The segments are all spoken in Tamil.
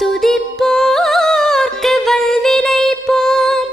துதிப்போர்க்கு வல்வினை போம்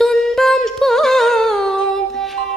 துன்பம் போம்,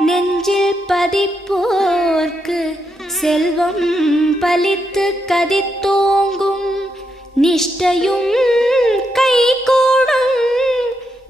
நெஞ்சில் பதிப்போர்க்கு செல்வம் பலித்து கதித்தோங்கும், நிஷ்டையும் கைகூடும்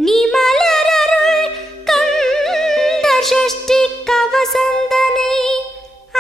நீ மலரருள் கந்த சஷ்டி கவசந்தனை,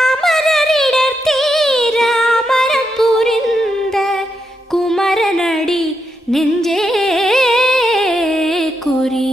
அமரரிடர் தீர அமரம் புரிந்த குமரனடி நெஞ்சே குறி.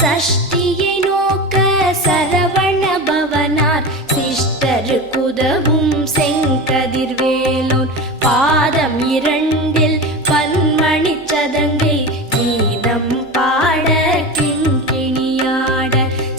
சஷ்டியை நோக்க சரவண பவனார் சிஷ்டருக்குதவும் செங்கதிர்வேலோன், பாதம் இரண்டில் பன்மணி சதங்கை கீதம் பாட கிண்கிணியாட.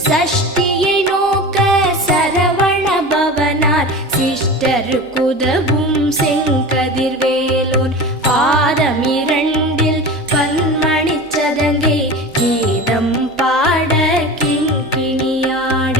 சஷ்டியை நோக்க சரவண பவனார் சிஷ்டருக்குதவும் செங்கதிர்வேலோன், பாதம் இரண்டில் பன்மணி சதங்கை கீதம் பாட கிண்கிணியாட.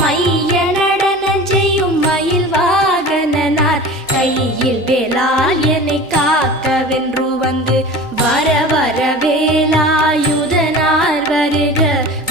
மைய நடன செய்யும் மயில் வாகனனார் கையில் வேலால் என்னை காக்கவென்று வந்து, வர வர வேலாயுதனார் வருக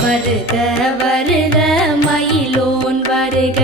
வருக வருக மயிலோன் வருக.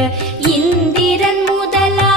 இந்திரன் முதலா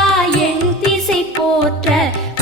என் திசை போற்ற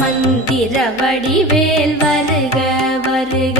மந்திர வடிவேல் வருக வருக.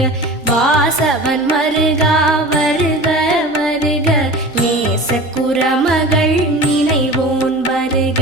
வாசவன் மருகா வருக வருக, நேச குரமகள் நினைவோன் வருக.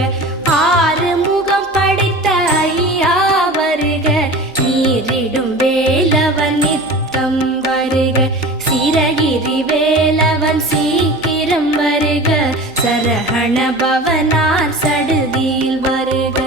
ஆறு முகம் படைத்த ஐயா வருக, நீரிடும் வேலவன் நித்தம் வருக. சிரகிரி வேலவன் சீக்கிரம் வருக, சரஹண பவனார் சடுதியில் வருக.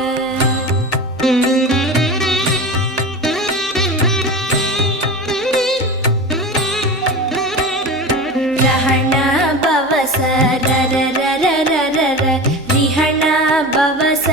ரஹண பவச ரரரரரரர, ரிஹண பவச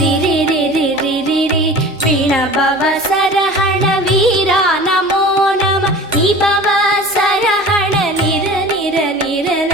ரிரிரிரிரிரிரி, பிண பவச ரஹண வீரா நமோ நம, நிபவ சரஹண நிர நிர நிரன.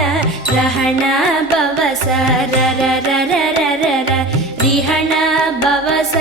ரஹண பவச ரரரரரரர, ரிஹண பவச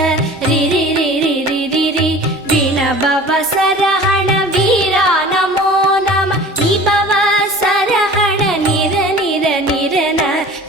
ரிரிரிரிரிரிரி, பிண பவச ரஹண வீரா நமோ நம, நிபவ சரஹண நிர நிர நிரன.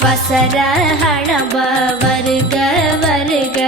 வசரஹண வருக வருக,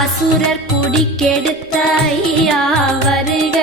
அசுரர் குடிக்கெடுத்த ஐயா வருக.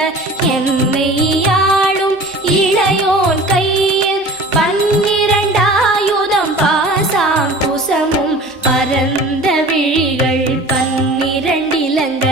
என்னை ஆளும் இளையோன் கையில் பன்னிரண்டாயுதம் பாசாம் குசமும், பரந்த விழிகள் பன்னிரண்டிலங்க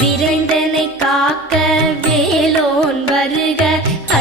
விரைந்தனை காக்க வேலோன் வருக.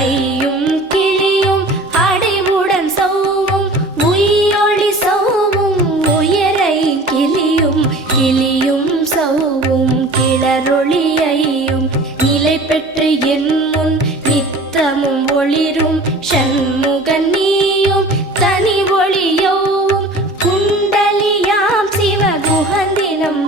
ஐயும் கிளியும் அடைவுடன் சௌவும் உயிரொளி சௌவும், உயரை கிளியும் கிளியும் சௌவும் கிளரொளியையும், நிலை பெற்று என் முன் நித்தமும் ஒளிரும் ஷண்முகன் நீயும் தனி ஒளியவும், குண்டலியாம் சிவ குஹந்தினம்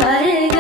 வருக.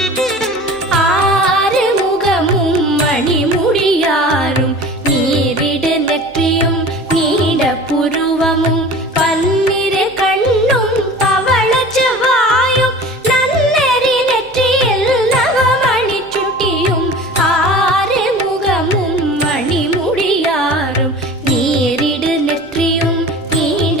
ஆறு முகமும் மணிமுடியாரும், நீரிடு நெற்றியும் நீட புருவமும், பன்னிரு கண்ணும் பவள செவ்வாயும், நன்னெறி நெற்றியில் நவமணி சுட்டியும். ஆறு முகமும் மணிமுடியாரும், நீரிடு நெற்றியும் நீட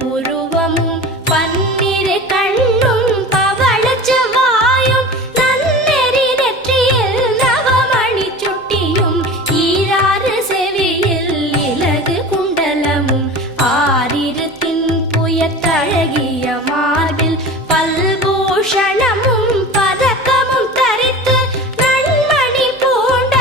புருவமும், பன்னிரு கண்ணும் பவள செவ்வாயும், நன்னெறி நெற்றியில் நவமணி சுட்டியும். ஈராறு செவியில் இலகு குண்டலமும், ஆறிரு தின்புயத்தழகிய மார்பில் பல்பூஷணமும் பதக்கமும் தரித்து, நன்மணி பூண்ட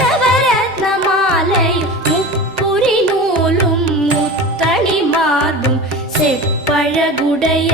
நவரத்ன மாலை முப்புரி நூலும் முத்தணி மார்பும், செப்பழகுடைய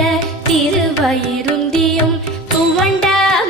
திருவயிருந்தியும் துவண்ட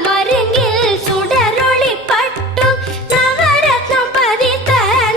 மருங்கில் சுடரொளி பட்டும், நவரத்னம் பதித்த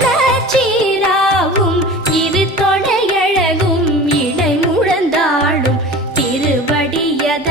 நச்சீராவும், இரு தொடையழகும் இடை முழந்தாடும் திருவடியத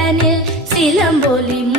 ஜோலி